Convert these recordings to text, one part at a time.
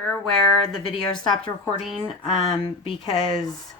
Where the video stopped recording because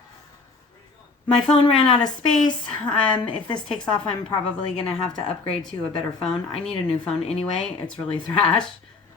my phone ran out of space. If this takes off, I'm probably gonna have to upgrade to a better phone. I need a new phone anyway. It's really thrash.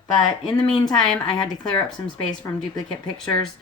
But in the meantime, I had to clear up some space from duplicate pictures.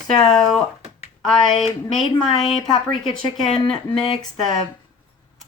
So I made my paprika chicken mix, the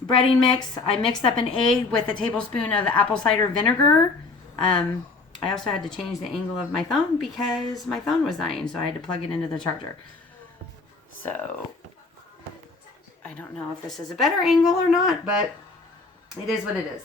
breading mix. I mixed up an egg with a tablespoon of apple cider vinegar. I also had to change the angle of my phone because my phone was dying, so I had to plug it into the charger. So I don't know if this is a better angle or not, but it is what it is.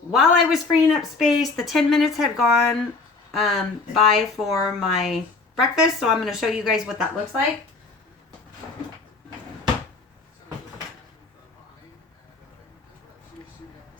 While I was freeing up space, the 10 minutes had gone by for my breakfast, so I'm going to show you guys what that looks like.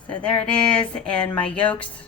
So there it is, and my yolks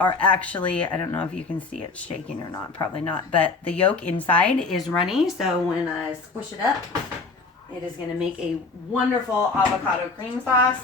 are actually, I don't know if you can see it shaking or not, probably not, but the yolk inside is runny, so when I squish it up, it is going to make a wonderful avocado cream sauce.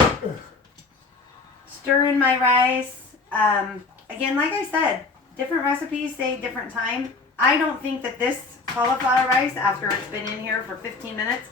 Stir in my rice. Again, like I said, different recipes say different time. I don't think that this cauliflower rice, after it's been in here for 15 minutes,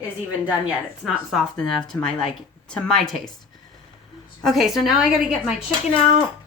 is even done yet. It's not soft enough to my taste. Okay, so now I got to get my chicken out.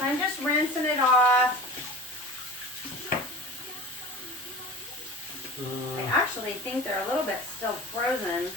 I'm just rinsing it off. I actually think they're a little bit still frozen.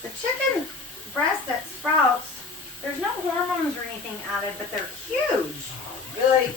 The chicken breast at Sprouts, there's no hormones or anything added, but they're huge. Really?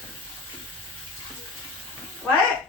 What?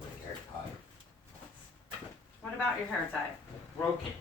My hair tie. What about your hair tie? Broken.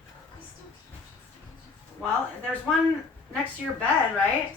Well, there's one next to your bed, right?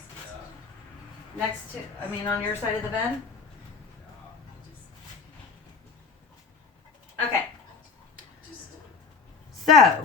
On your side of the bed? Okay. So,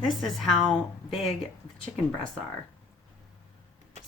this is how big the chicken breasts are.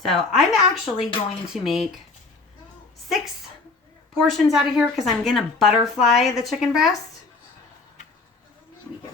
So, I'm actually going to make 6 portions out of here because I'm going to butterfly the chicken breast. Let me get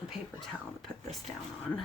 a paper towel to put this down on.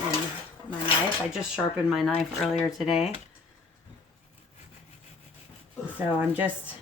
And my knife. I just sharpened my knife earlier today. So I'm just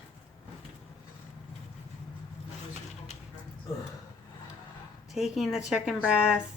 taking the chicken breast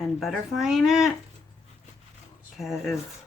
and butterflying it because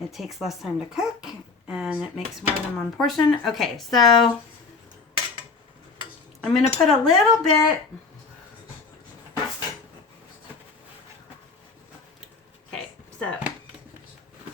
it takes less time to cook and it makes more than one portion. Okay, so I'm going to put a little bit. Okay, so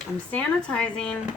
I'm sanitizing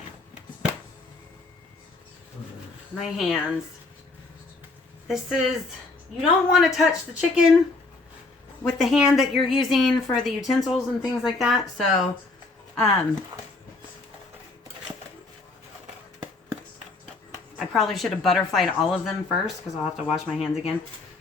my hands. This is, you don't want to touch the chicken with the hand that you're using for the utensils and things like that. So, I probably should have butterflied all of them first because I'll have to wash my hands again.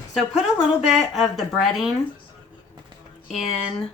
So put a little bit of the breading in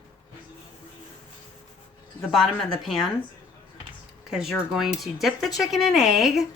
the bottom of the pan because you're going to dip the chicken in egg.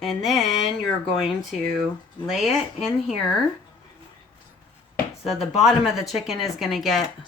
And then you're going to lay it in here. So the bottom of the chicken is going to get,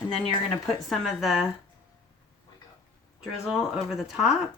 and then you're going to put some of the drizzle over the top.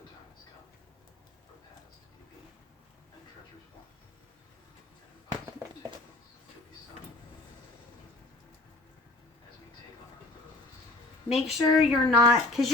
Make sure you're not, because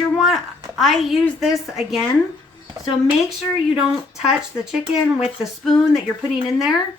I use this again. So make sure you don't touch the chicken with the spoon that you're putting in there.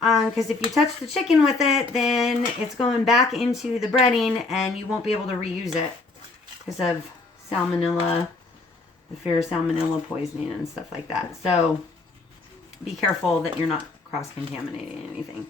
Because if you touch the chicken with it, then it's going back into the breading and you won't be able to reuse it because of salmonella, the fear of salmonella poisoning and stuff like that. So be careful that you're not cross-contaminating anything.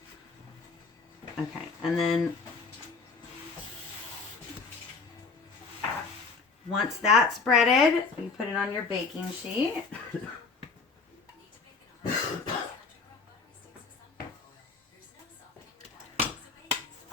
Okay, and then once that's breaded, you put it on your baking sheet.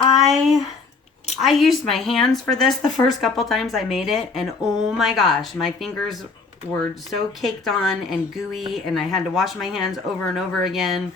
I used my hands for this the first couple times I made it, and oh my gosh, my fingers were so caked on and gooey, and I had to wash my hands over and over again.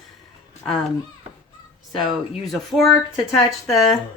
So use a fork to touch the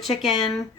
chicken.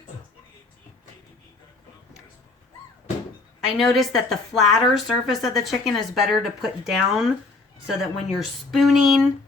I noticed that the flatter surface of the chicken is better to put down so that when you're spooning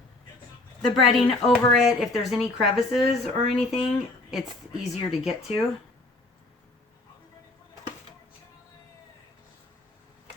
the breading over it, if there's any crevices or anything, it's easier to get to.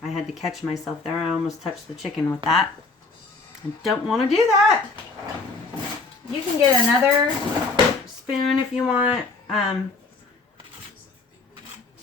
I had to catch myself there. I almost touched the chicken with that. I don't want to do that. You can get another spoon if you want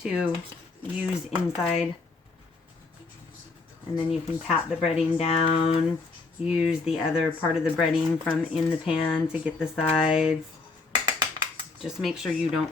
to use inside. And then you can tap the breading down. Use the other part of the breading from in the pan to get the sides. Just make sure you don't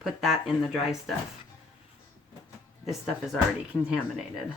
put that in the dry stuff. This stuff is already contaminated.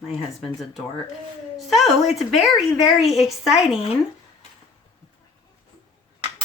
My husband's a dork. So it's very, very exciting.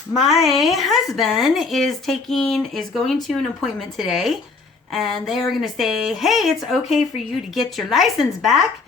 My husband is going to an appointment today, and they are going to say, hey, it's okay for you to get your license back.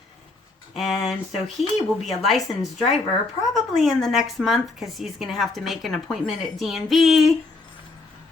And so he will be a licensed driver probably in the next month because he's going to have to make an appointment at DMV,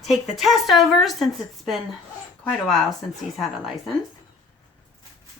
take the test over since it's been quite a while since he's had a license.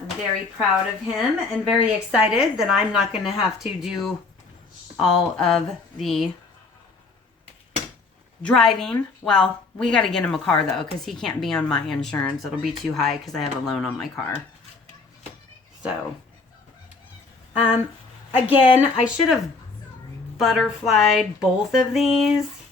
I'm very proud of him and very excited that I'm not going to have to do all of the driving. Well, we got to get him a car though because he can't be on my insurance. It'll be too high because I have a loan on my car. So, again, I should have butterflied both of these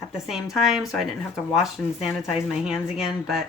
at the same time so I didn't have to wash and sanitize my hands again, but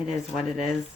it is what it is.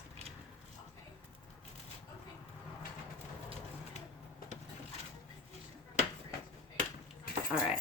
All right.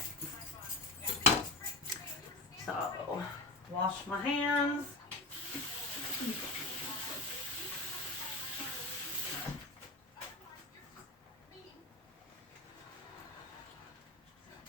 So, wash my hands.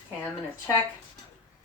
Okay, I'm going to check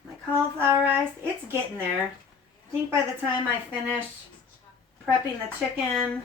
my cauliflower rice. It's getting there. I think by the time I finish prepping the chicken,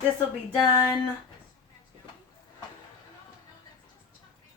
this will be done.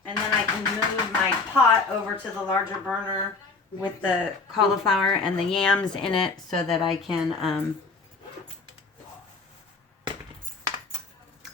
And then I can move my pot over to the larger burner with the cauliflower and the yams in it so that I can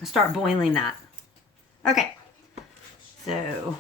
start boiling that. Okay, so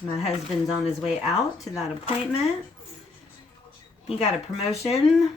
my husband's on his way out to that appointment. He got a promotion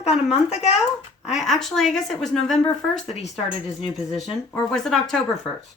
about a month ago. I guess it was November 1st that he started his new position. Or was it October 1st?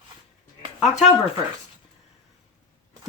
October 1st.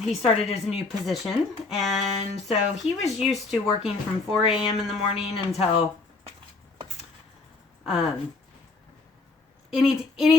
He started his new position. And so he was used to working from 4 a.m. in the morning until any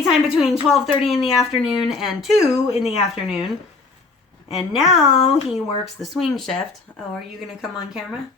time between 12:30 in the afternoon and 2 in the afternoon. And now he works the swing shift. Oh, are you going to come on camera?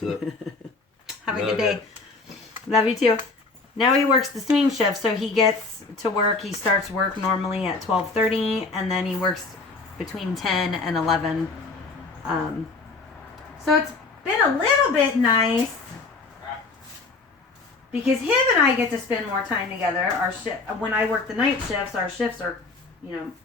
Have a good day. Love you too. Now he works the swing shift, so he gets to work. He starts work normally at 12:30, and then he works between 10 and 11. So it's been a little bit nice because him and I get to spend more time together. When I work the night shifts, our shifts are,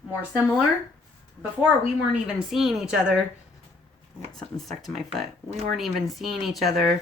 more similar. Before, we weren't even seeing each other. I got something stuck to my foot. We weren't even seeing each other,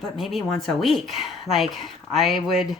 but maybe once a week. Like, I would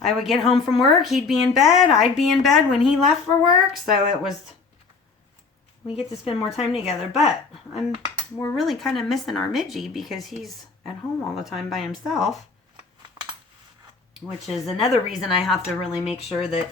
I would get home from work, he'd be in bed, I'd be in bed when he left for work, so we get to spend more time together. But we're really kind of missing our Midgie because he's at home all the time by himself, which is another reason I have to really make sure that,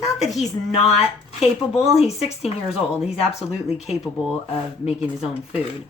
not that he's not capable, he's 16 years old, he's absolutely capable of making his own food.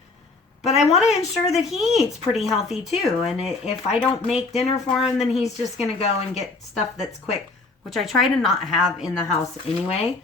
But I want to ensure that he eats pretty healthy too. And if I don't make dinner for him, then he's just going to go and get stuff that's quick, which I try to not have in the house anyway.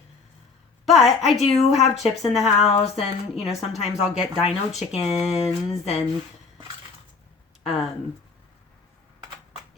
But I do have chips in the house, and, you know, sometimes I'll get dino chickens, and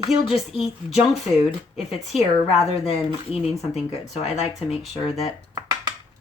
he'll just eat junk food if it's here rather than eating something good. So I like to make sure that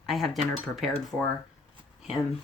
I have dinner prepared for him.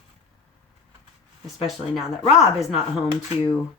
Especially now that Rob is not home to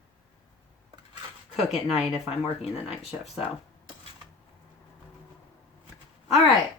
cook at night if I'm working the night shift. So, all right.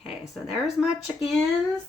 Okay, so there's my chickens.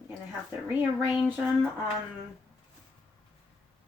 I'm gonna have to rearrange them on.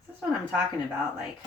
This is what I'm talking about. Like,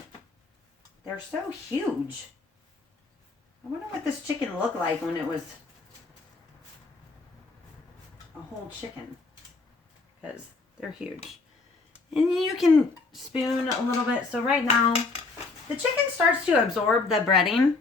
they're so huge. I wonder what this chicken looked like when it was a whole chicken, because they're huge. And you can spoon a little bit. So right now, the chicken starts to absorb the breading.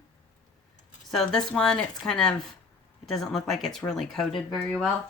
So this one, it's kind of, it doesn't look like it's really coated very well.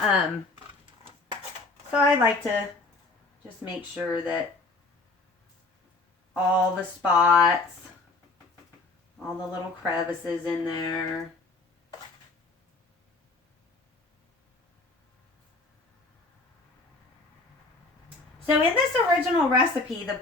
So I like to just make sure that all the spots, all the little crevices in there. So in this original recipe, the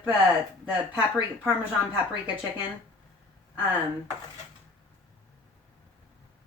Parmesan paprika chicken,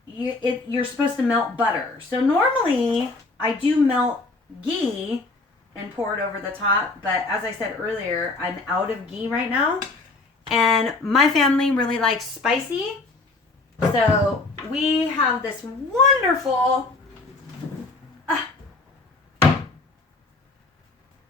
you're supposed to melt butter. So normally I do melt ghee and pour it over the top, but as I said earlier, I'm out of ghee right now. And my family really likes spicy. So we have this wonderful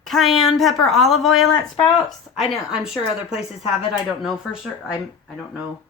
cayenne pepper olive oil at Sprouts. I'm sure other places have it. I don't know for sure. I don't know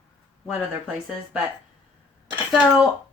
what other places, but so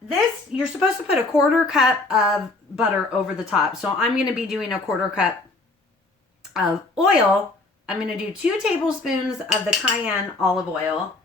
this, you're supposed to put a 1/4 cup of butter over the top. So I'm going to be doing a 1/4 cup of oil. I'm going to do 2 tablespoons of the cayenne olive oil.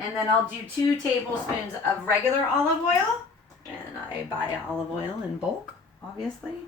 And then I'll do 2 tablespoons of regular olive oil. And I buy olive oil in bulk, obviously.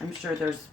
I'm sure there's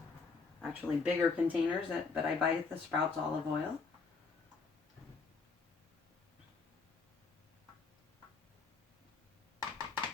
actually bigger containers, but I buy the Sprouts olive oil.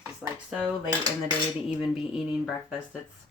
It's like so late in the day to even be eating breakfast. It's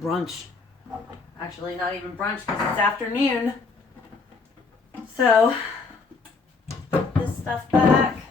brunch. Actually, not even brunch because it's afternoon. So, put this stuff back.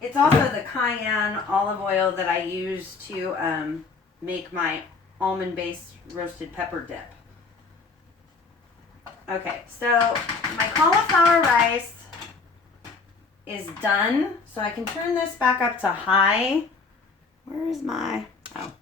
It's also the cayenne olive oil that I use to make my almond-based roasted pepper dip. Okay, so my cauliflower rice is done. So I can turn this back up to high. Where is my... Oh.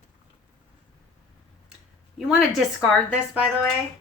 You want to discard this, by the way.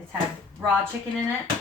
It's had raw chicken in it.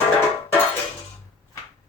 I'm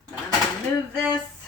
going to remove this.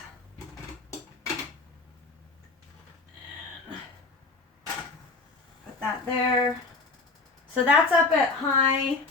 And put that there. So that's up at high.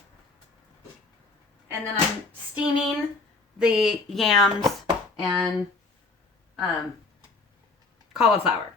And then I'm steaming the yams and cauliflower.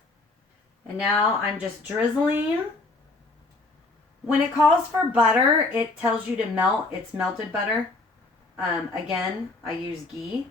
And now I'm just drizzling. When it calls for butter, it tells you to melt. It's melted butter. Again, I use ghee.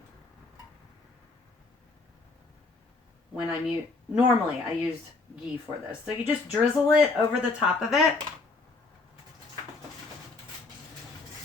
Normally I use ghee for this. So you just drizzle it over the top of it.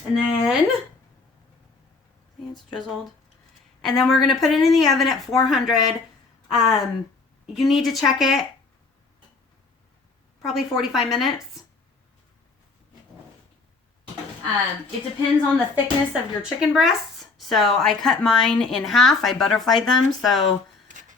And then, see, it's drizzled. And then we're going to put it in the oven at 400. You need to check it probably 45 minutes. It depends on the thickness of your chicken breasts. So I cut mine in half. I butterflied them. So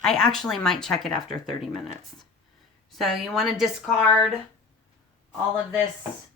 I actually might check it after 30 minutes. So you want to discard all of this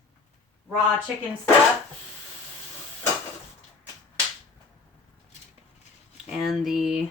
raw chicken stuff. And the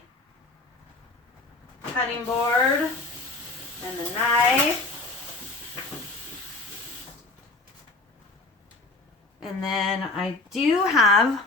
cutting board and the knife. And then I do have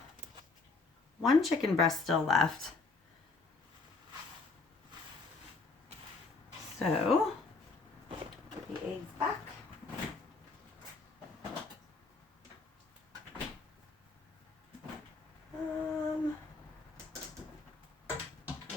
one chicken breast still left. So, put the eggs back. I'm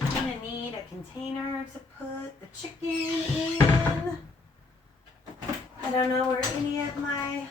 gonna need a container to put the chicken in. I don't know where any of my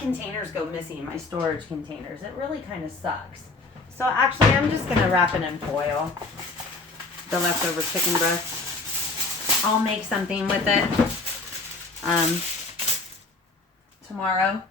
containers go missing, my storage containers. It really kind of sucks. So actually I'm just gonna wrap it in foil, the leftover chicken breast. I'll make something with it tomorrow.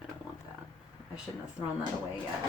I don't want that. I shouldn't have thrown that away yet.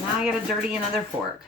Now I gotta dirty another fork.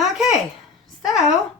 Okay, so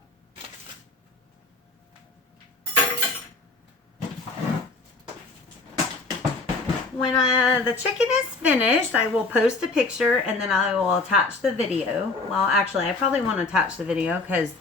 when the chicken is finished, I will post a picture and then I will attach the video. Well, actually, I probably won't attach the video because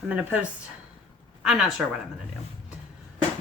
I'm going to post, I'm not sure what I'm going to do.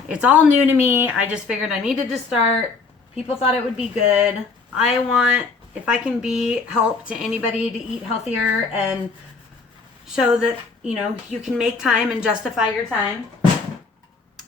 It's all new to me. I just figured I needed to start. People thought it would be good. I want, if I can be help to anybody to eat healthier and show that, you know, you can make time and justify your time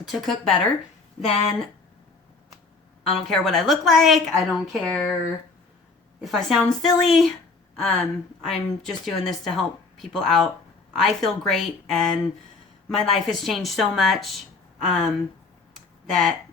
to cook better, then I don't care what I look like. I don't care if I sound silly. I'm just doing this to help people out. I feel great and my life has changed so much that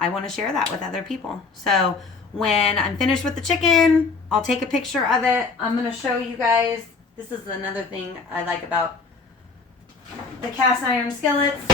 I want to share that with other people. So when I'm finished with the chicken, I'll take a picture of it. I'm going to show you guys. This is another thing I like about the cast iron skillets.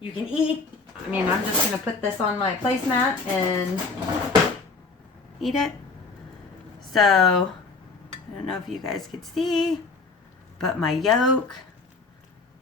You can eat. I mean, I'm just going to put this on my placemat and eat it. So, I don't know if you guys could see, but my yolk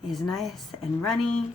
is nice and runny,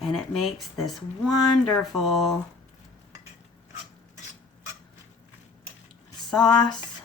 and it makes this wonderful sauce.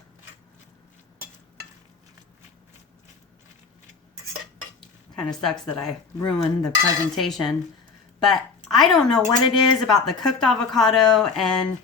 Kind of sucks that I ruined the presentation, but I don't know what it is about the cooked avocado and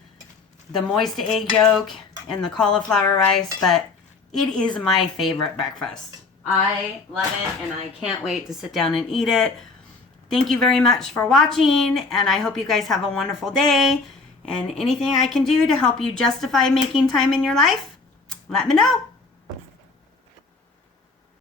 the moist egg yolk and the cauliflower rice, but it is my favorite breakfast. I love it and I can't wait to sit down and eat it. Thank you very much for watching, and I hope you guys have a wonderful day, and anything I can do to help you justify making time in your life, let me know.